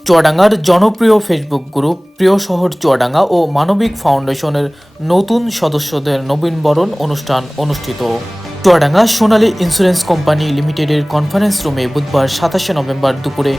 চুয়াডাঙ্গার জনপ্রিয় Facebook group প্রিয় শহর চুয়াডাঙ্গা ও মানবিক ফাউন্ডেশনের নতুন সদস্যদের নবীনবরণ অনুষ্ঠান অনুষ্ঠিত। চুয়াডাঙ্গা সোনালী ইন্স্যুরেন্স কোম্পানি লিমিটেডের কনফারেন্স রুমে বুধবার 27 নভেম্বর দুপুরে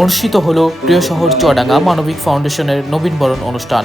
অনুষ্ঠিত হল প্রিয় শহর চুয়াডাঙ্গা মানবিক ফাউন্ডেশনের নবীনবরণ অনুষ্ঠান।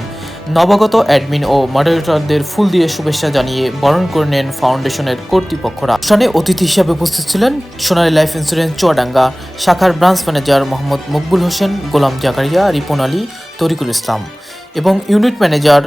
নবাগত অ্যাডমিন ও মডারেটরদের ফুল দিয়ে শুভেচ্ছা জানিয়ে বরণ করে নেন ফাউন্ডেশনের কর্তৃপক্ষরা। অনুষ্ঠানে অতিথি হিসেবে উপস্থিত ছিলেন সোনালী লাইফ ইন্স্যুরেন্স চুয়াডাঙ্গা শাখার ব্রাঞ্চ ম্যানেজার মোহাম্মদ মকবুল হোসেন, গোলাম জাকারিয়া, রিপন আলী, তরিকুল ইসলাম এবং ইউনিট ম্যানেজার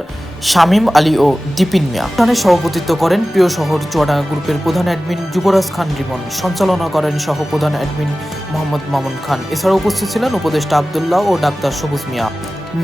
শামীম আলী ও দিপিন মিয়া। অনুষ্ঠানে সভাপতিত্ব করেন প্রিয় শহর চুয়াডাঙ্গা গ্রুপের প্রধান অ্যাডমিন যুবরাজ খান রিমন, সঞ্চালনা করেন সহ প্রধান অ্যাডমিন মোহাম্মদ মামুন খান। এছাড়াও উপস্থিত ছিলেন উপদেষ্টা আবদুল্লাহ ও ডাক্তার সবুজ মিয়া,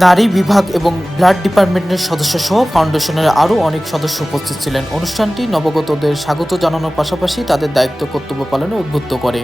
নারী বিভাগ এবং ব্লাড ডিপার্টমেন্টের সদস্য সহ ফাউন্ডেশনের আরও অনেক সদস্য উপস্থিত ছিলেন। অনুষ্ঠানটি নবাগতদের স্বাগত জানানোর পাশাপাশি তাদের দায়িত্ব কর্তব্য পালনে উদ্বুদ্ধ করে।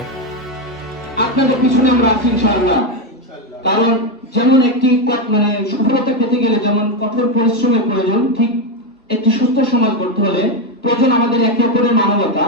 আপনাদের পিছনে আমরা আছি ইনশাআল্লাহ। কারণ যেমন একটি সফলতা পেতে গেলে যেমন কঠোর পরিশ্রমের প্রয়োজন, ঠিক একটি সুস্থ সমাজ গড়তে হলে প্রয়োজন আমাদের একে অপরের মানবতা।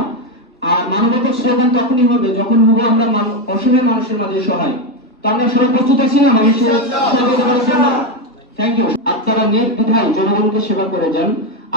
আর মানবতার স্লোগান তখনই হবে যখন হবো আমরা অসহায় মানুষের মাঝে সহায়। তো আমরা সবাই প্রস্তুত আছি না মানুষের সেবা করার জন্য? Thank you. আপনারা নির্দ্বিধায় জনগণকে সেবা করে যান।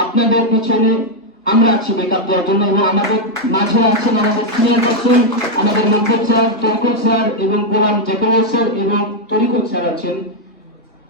আপনাদের পিছনে আমরা আছি বেকআপ দেওয়ার জন্য, এবং আমাদের মাঝে আছেন আমাদের সিনিয়র পার্সন, আমাদের মকবুল স্যার, তরিকুল স্যার এবং গোলাম জাকারিয়া স্যার এবং তরিকুল স্যার আছেন।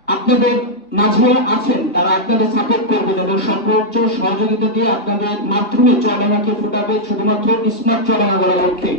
আপনাদের মাঝে আছেন, তারা আপনাদের সাপোর্ট করবেন এবং সর্বোচ্চ সহযোগিতা দিয়ে আপনাদের মাধ্যমে চুয়াডাঙ্গাকে ফোটাবে শুধুমাত্র স্মার্ট চুয়াডাঙ্গা গড়ার লক্ষ্যে।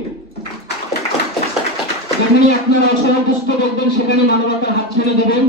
যেখানে আপনারা অসহায় দুস্থ দেখবেন সেখানে মানবতার হাত ছেড়ে দেবেন।